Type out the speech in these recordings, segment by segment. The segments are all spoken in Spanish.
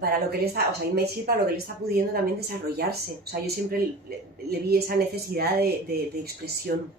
para lo que él está, o sea, Imagine para lo que él está pudiendo también desarrollarse. O sea, yo siempre le vi esa necesidad de expresión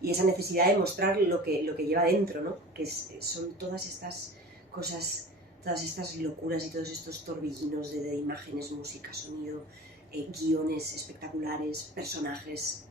y esa necesidad de mostrar lo que lleva dentro, ¿no? Que son todas estas cosas, todas estas locuras y todos estos torbellinos de imágenes, música, sonido, guiones espectaculares, personajes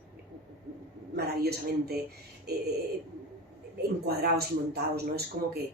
maravillosamente encuadrados y montados, ¿no? Es como que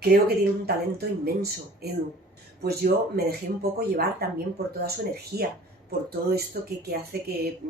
creo que tiene un talento inmenso, Edu. Pues yo me dejé un poco llevar también por toda su energía, por todo esto que hace que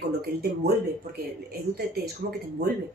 con lo que él te envuelve, porque Edu es como que te envuelve.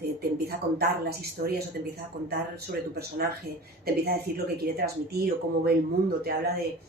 Te empieza a contar las historias o te empieza a contar sobre tu personaje, te empieza a decir lo que quiere transmitir o cómo ve el mundo, te habla de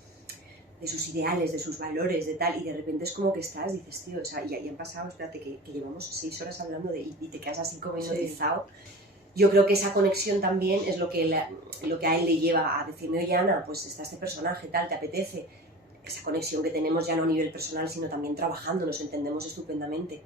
sus ideales, de sus valores, de tal, y de repente es como que dices, tío, o sea, ya han pasado, espérate, que llevamos 6 horas hablando y te quedas así como hipnotizado. Sí. Yo creo que esa conexión también es lo que a él le lleva a decirme, oye Ana, pues está este personaje, tal, ¿te apetece? Esa conexión que tenemos ya no a nivel personal, sino también trabajando, nos entendemos estupendamente.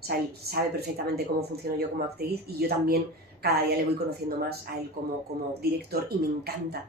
O sea, él sabe perfectamente cómo funciono yo como actriz y yo también cada día le voy conociendo más a él como director y me encanta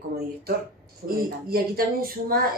como director. Y aquí también suma,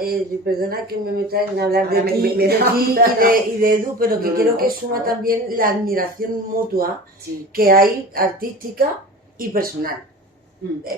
perdona que me meta en hablar de ti, y de Edu, pero que creo que suma también la admiración mutua que hay artística y personal.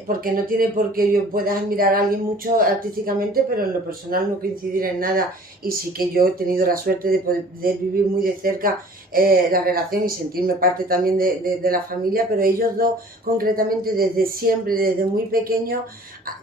Porque no tiene por qué yo pueda admirar a alguien mucho artísticamente, pero en lo personal no coincidir en nada. Y sí que yo he tenido la suerte de poder vivir muy de cerca la relación y sentirme parte también de la familia, pero ellos dos concretamente desde siempre, desde muy pequeños,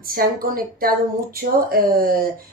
se han conectado mucho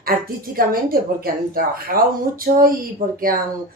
artísticamente, porque han trabajado mucho y porque han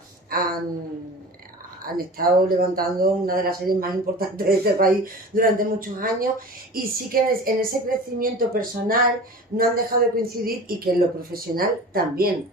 estado levantando una de las series más importantes de este país durante muchos años, y sí que en ese crecimiento personal no han dejado de coincidir, y que en lo profesional también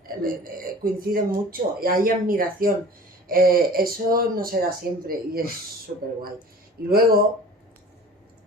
coinciden mucho y hay admiración. Eso no se da siempre y es súper guay. Y luego,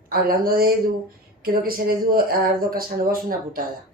hablando de Edu, creo que ser Eduardo Casanova es una putada,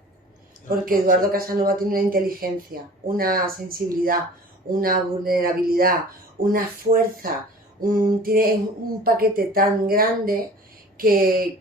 porque Eduardo Casanova tiene una inteligencia, una sensibilidad, una vulnerabilidad, una fuerza, tiene un paquete tan grande que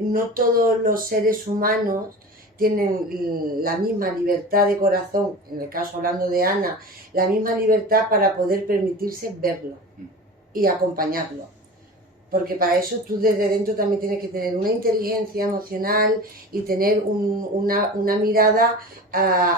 no todos los seres humanos tienen la misma libertad de corazón, en el caso hablando de Ana, la misma libertad para poder permitirse verlo y acompañarlo. Porque para eso tú desde dentro también tienes que tener una inteligencia emocional y tener una mirada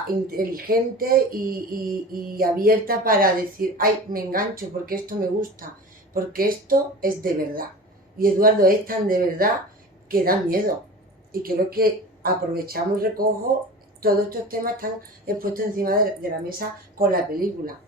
inteligente y abierta para decir, ay, me engancho porque esto me gusta, porque esto es de verdad. Y Eduardo es tan de verdad que da miedo. Y creo que aprovechamos y recojo todos estos temas están expuestos encima de la mesa con la película.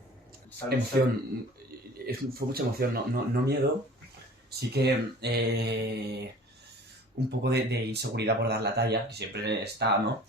Emoción, fue mucha emoción, no miedo. Sí que un poco de inseguridad por dar la talla, que siempre está, ¿no?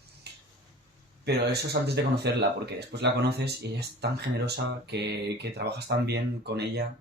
Pero eso es antes de conocerla, porque después la conoces y ella es tan generosa que trabajas tan bien con ella.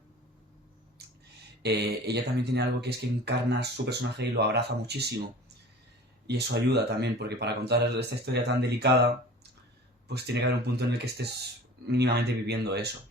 Ella también tiene algo que es que encarna su personaje y lo abraza muchísimo. Y eso ayuda también, porque para contar esta historia tan delicada, pues tiene que haber un punto en el que estés mínimamente viviendo eso.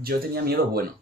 Yo tenía miedo bueno.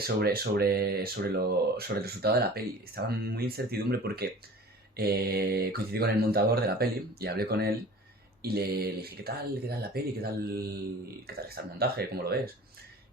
sobre el resultado de la peli. Estaba muy incertidumbre porque coincidí con el montador de la peli y hablé con él y le dije, ¿qué tal la peli? ¿Qué tal está el montaje? ¿Cómo lo ves?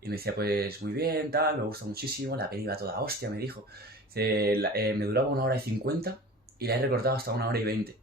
Y me decía, pues muy bien, tal, me gusta muchísimo, la peli va toda hostia, me dijo. Dice, me duraba 1 hora y 50 y la he recortado hasta 1 hora y 20.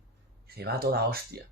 Dice, va toda hostia.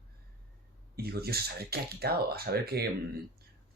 Y digo, Dios, a saber qué ha quitado, a saber qué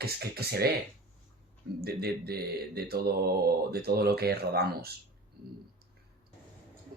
se ve de todo lo que rodamos.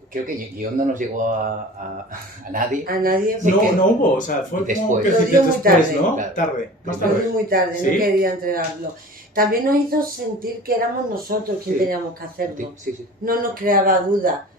Creo que guión no nos llegó a nadie. A nadie. No hubo, o sea, fue después. Como que lo dio muy después, tarde. ¿no? Claro. Tarde, más Lo tarde. dio muy tarde, ¿Sí? no quería entregarlo. También nos hizo sentir que éramos nosotros quien Sí. teníamos que hacerlo. Sí. No nos creaba duda.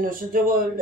Nosotros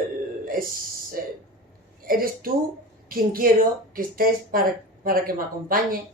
eres tú quien quiero que estés para que me acompañe.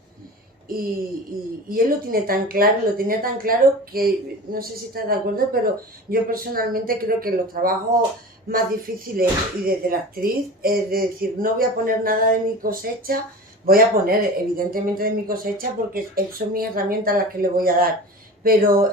Y él lo tenía tan claro que no sé si estás de acuerdo, pero yo personalmente creo que los trabajos más difíciles y desde la actriz es de decir, no voy a poner nada de mi cosecha, voy a poner evidentemente de mi cosecha porque son mis herramientas las que le voy a dar, pero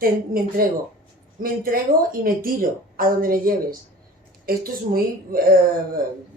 me entrego me entrego y me tiro a donde me lleves. Esto es muy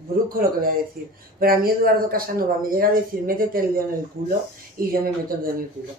brusco lo que voy a decir, pero a mí Eduardo Casanova me llega a decir métete el dedo en el culo y yo me meto el dedo en el culo.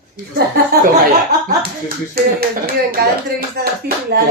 Toma ya. Pero Dios mío, en cada entrevista de titular.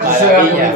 Maravilla.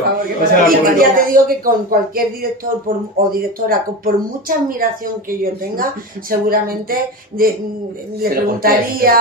Y ya te digo que con cualquier director o directora, por mucha admiración que yo tenga, seguramente le preguntaría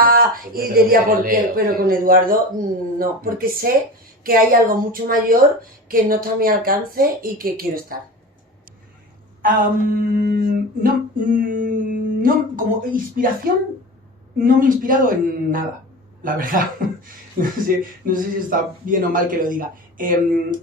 y diría por qué, pero con Eduardo no, porque sé que hay algo mucho mayor que no está a mi alcance y que quiero estar. No, como inspiración no me he inspirado en nada, la verdad. No sé si está bien o mal que lo diga.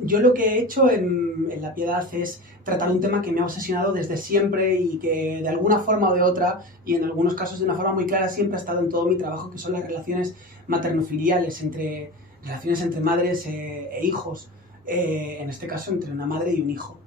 Yo lo que he hecho en La Piedad es tratar un tema que me ha obsesionado desde siempre y que de alguna forma o de otra, y en algunos casos de una forma muy clara, siempre ha estado en todo mi trabajo, que son las relaciones materno-filiales, relaciones entre madres e hijos, en este caso entre una madre y un hijo.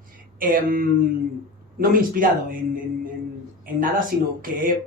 No me he inspirado en nada, sino que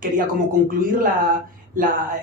quería como concluir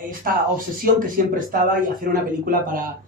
esta obsesión que siempre estaba y hacer una película para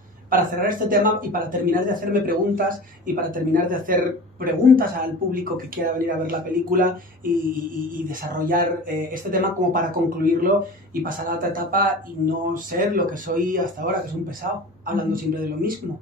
cerrar este tema y para terminar de hacerme preguntas y para terminar de hacer preguntas al público que quiera venir a ver la película y desarrollar este tema como para concluirlo y pasar a otra etapa y no ser lo que soy hasta ahora, que es un pesado, hablando siempre de lo mismo.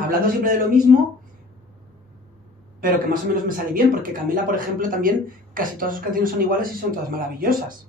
Hablando siempre de lo mismo, pero que más o menos me sale bien, porque Camila, por ejemplo, también casi todas sus canciones son iguales y son todas maravillosas.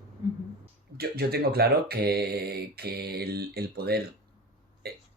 Yo tengo claro que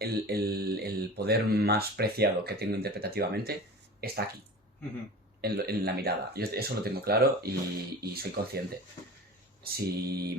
el poder más preciado que tengo interpretativamente está aquí, en la mirada. Yo eso lo tengo claro y soy consciente, si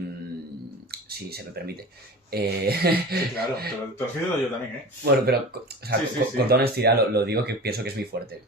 se me permite. Sí, claro, te lo estoy diciendo yo también, ¿eh? Bueno, pero o sea, Sí. con toda honestidad lo digo, que pienso que es muy fuerte.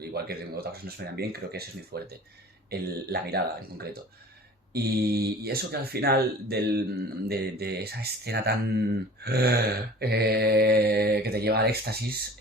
Igual que tengo otras cosas que no se me dan bien, creo que ese es muy fuerte. La mirada, en concreto. Y eso que al final de esa escena tan... que te lleva al éxtasis,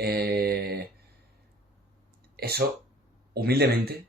eso, humildemente,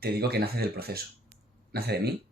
te digo que nace del proceso. Nace de mí,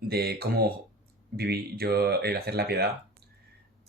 de cómo viví yo el hacer La Piedad,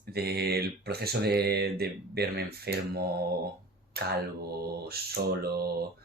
del proceso de verme enfermo, calvo, solo,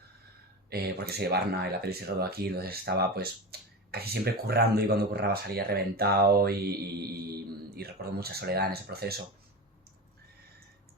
porque soy de Barna y la peli se rodó aquí, entonces estaba pues casi siempre currando y cuando curraba salía reventado y recuerdo mucha soledad en ese proceso.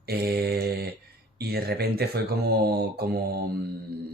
Y de repente fue como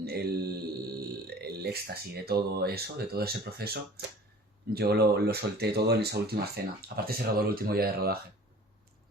el éxtasis de todo eso, de todo ese proceso. Yo lo solté todo en esa última escena. Aparte se rodó el último día de rodaje.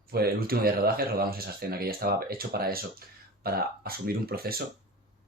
Fue el último día de rodaje, rodamos esa escena, que ya estaba hecho para eso, para asumir un proceso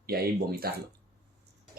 y ahí vomitarlo.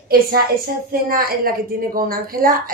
Esa escena en la que tiene con Ángela,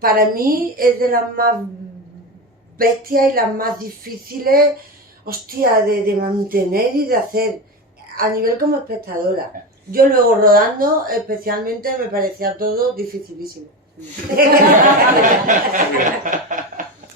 para mí es de las más bestias y las más difíciles, hostia, de mantener y de hacer a nivel como espectadora. Yo luego rodando, especialmente, me parecía todo dificilísimo.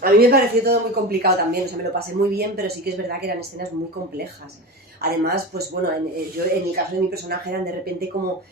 A mí me pareció todo muy complicado también, o sea, me lo pasé muy bien, pero sí que es verdad que eran escenas muy complejas. Además, pues bueno, yo en el caso de mi personaje eran de repente como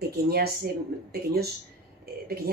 pequeñas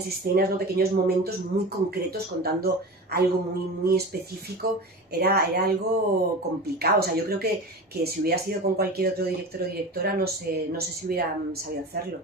escenas, ¿no? Pequeños momentos muy concretos contando algo muy, muy específico. Era algo complicado, o sea, yo creo que si hubiera sido con cualquier otro director o directora, no sé si hubieran sabido hacerlo.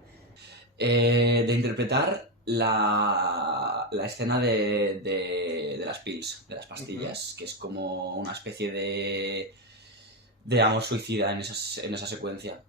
De interpretar la escena de las pills, de las pastillas, que es como una especie de amor suicida en esa secuencia.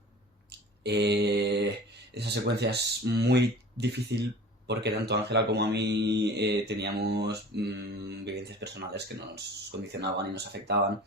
Esa secuencia es muy difícil porque tanto Ángela como a mí teníamos vivencias personales que nos condicionaban y nos afectaban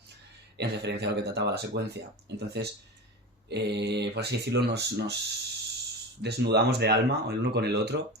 en referencia a lo que trataba la secuencia. Entonces, por así decirlo, nos desnudamos de alma el uno con el otro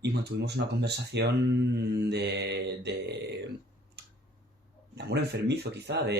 y mantuvimos una conversación de amor enfermizo, quizá, no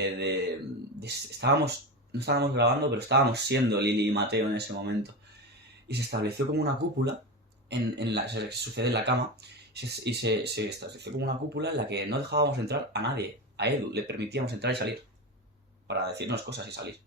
estábamos grabando, pero estábamos siendo Lili y Mateo en ese momento. Y se estableció como una cúpula, se sucede en la cama, y se estableció como una cúpula en la que no dejábamos entrar a nadie. A Edu le permitíamos entrar y salir, para decirnos cosas y salir.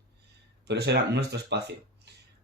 Pero ese era nuestro espacio,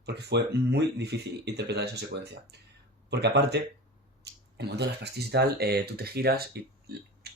porque fue muy difícil interpretar esa secuencia. Porque aparte, en el momento de las pastillas y tal, tú te giras y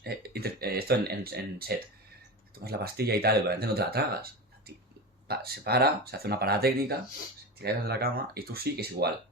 esto en set. Tomas la pastilla y tal, y obviamente no te la tragas. Se para, se hace una parada técnica, se tira de la cama y tú sigues igual.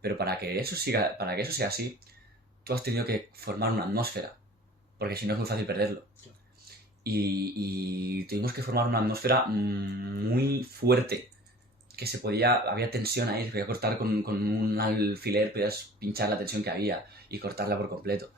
Pero para que eso sea así, tú has tenido que formar una atmósfera, porque si no es muy fácil perderlo. Y tuvimos que formar una atmósfera muy fuerte, que había tensión ahí, se podía cortar con un alfiler, podías pinchar la tensión que había y cortarla por completo.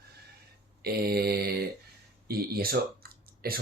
Y eso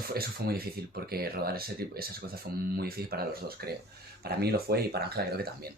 fue muy difícil, porque rodar esas cosas fue muy difícil para los dos, creo. Para mí lo fue y para Ángela creo que también.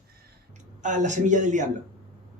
A La Semilla del Diablo.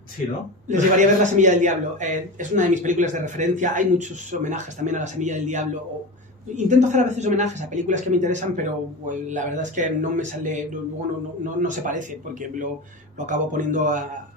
Sí, ¿no? Les llevaría a ver La Semilla del Diablo. Es una de mis películas de referencia. Hay muchos homenajes también a La Semilla del Diablo. Intento hacer a veces homenajes a películas que me interesan, pero pues, la verdad es que no me sale, luego no se parece, porque lo acabo poniendo a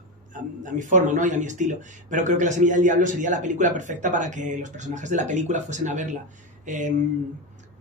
mi forma, ¿no? Y a mi estilo. Pero creo que La Semilla del Diablo sería la película perfecta para que los personajes de la película fuesen a verla.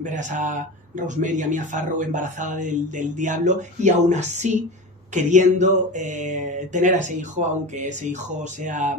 Verás a Rosemary, a Mia Farrow embarazada del diablo y aún así queriendo tener a ese hijo, aunque ese hijo sea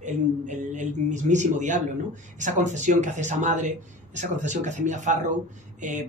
el mismísimo diablo, ¿no? Esa concesión que hace esa madre, esa concesión que hace Mia Farrow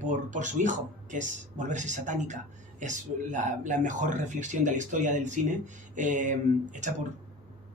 por su hijo, que es volverse satánica. Es la mejor reflexión de la historia del cine, hecha por,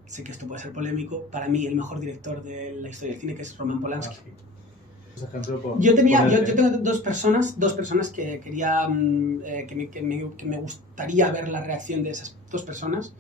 sé que esto puede ser polémico, para mí el mejor director de la historia del cine, que es Roman Polanski. Yo tengo dos personas que quería que me gustaría ver la reacción de esas dos personas.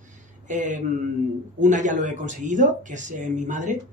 Una ya lo he conseguido, que es mi madre,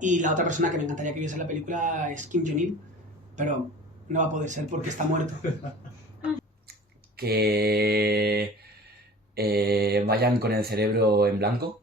y la otra persona que me encantaría que viese la película es Kim Jong-il, pero no va a poder ser porque está muerto. Que vayan con el cerebro en blanco,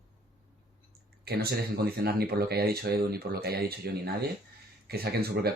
que no se dejen condicionar ni por lo que haya dicho Edu, ni por lo que haya dicho yo, ni nadie, que saquen su propia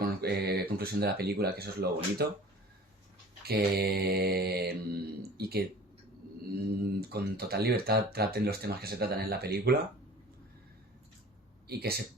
conclusión de la película, que eso es lo bonito, y que con total libertad traten los temas que se tratan en la película y que se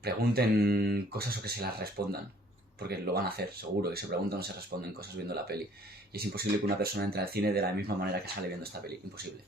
pregunten cosas o que se las respondan, porque lo van a hacer, seguro, que se preguntan o se responden cosas viendo la peli. Y es imposible que una persona entre al cine de la misma manera que sale viendo esta peli, imposible.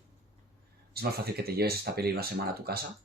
Es más fácil que te lleves esta peli una semana a tu casa,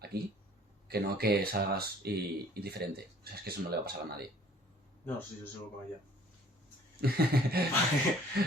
aquí, que no que salgas indiferente. O sea, es que eso no le va a pasar a nadie. No, sí, yo seguro que vaya.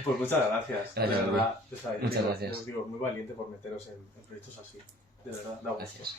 Pues muchas gracias. Gracias, de verdad. Muchas gracias. Os digo, muy valiente por meteros en proyectos así. De verdad, da gusto. Gracias.